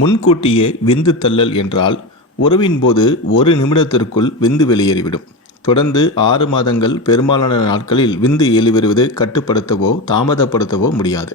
முன்கூட்டியே விந்து தள்ளல் என்றால் உறவின் போது 1 நிமிடத்திற்குள் விந்து வெளியேறிவிடும். தொடர்ந்து 6 மாதங்கள் பெரும்பாலான நாட்களில் விந்து வெளிவருவது கட்டுப்படுத்தவோ தாமதப்படுத்தவோ முடியாது.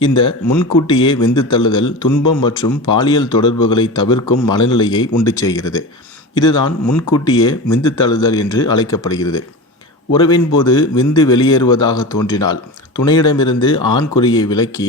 இந்த முன்கூட்டியே விந்து தள்ளுதல் துன்பம் மற்றும் பாலியல் தொடர்புகளை தவிர்க்கும் மனநிலையை உண்டு செய்கிறது. இதுதான் முன்கூட்டியே விந்து தள்ளுதல் என்று அழைக்கப்படுகிறது. உறவின் போது விந்து வெளியேறுவதாக தோன்றினால் துணையிடமிருந்து ஆண்குறியை விலக்கி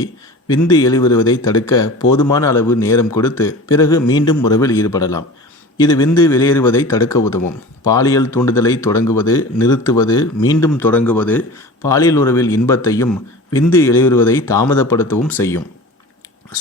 விந்து வெளிவருவதை தடுக்க போதுமான அளவு நேரம் கொடுத்து பிறகு மீண்டும் உறவில் ஈடுபடலாம். இது விந்து வெளியேறுவதை தடுக்க உதவும். பாலியல் தூண்டுதலை தொடங்குவது, நிறுத்துவது, மீண்டும் தொடங்குவது பாலியல் உறவில் இன்பத்தையும் விந்து வெளியேறுவதை தாமதப்படுத்தவும் செய்யும்.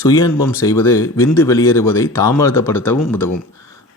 சுய இன்பம் செய்வது விந்து வெளியேறுவதை தாமதப்படுத்தவும் உதவும்.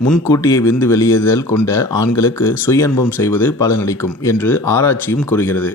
முன்கூட்டியே விந்து வெளியேறுதல் கொண்ட ஆண்களுக்கு சுய இன்பம் செய்வது பலனளிக்கும் என்று ஆராய்ச்சியும் கூறுகிறது.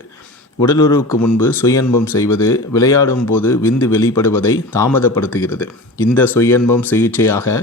உடலுறவுக்கு முன்பு சுய இன்பம் செய்வது விளையாடும் போது விந்து வெளிப்படுவதை தாமதப்படுத்துகிறது. இந்த சுய இன்பம் சிகிச்சையாக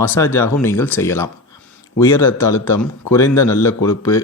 மசாஜாகவும் நீங்கள் செய்யலாம். உயர் இரத்த அழுத்தம், குறைந்த நல்ல கொழுப்பு,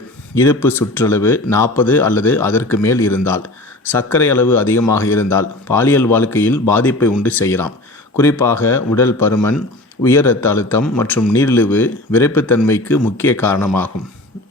இடுப்பு சுற்றளவு 40 அல்லது அதற்கு மேல் இருந்தால், சர்க்கரை அளவு அதிகமாக இருந்தால் பாலியல் வாழ்க்கையில் பாதிப்பை உண்டு செய்யலாம். குறிப்பாக உடல் பருமன், உயர் இரத்த அழுத்தம் மற்றும் நீரிழிவு விரைப்புத்தன்மைக்கு முக்கிய காரணமாகும்.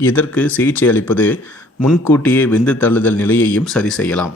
இதற்கு சிகிச்சை அளிப்பது முன்கூட்டியே விந்து தள்ளுதல் நிலையையும் சரி செய்யலாம்.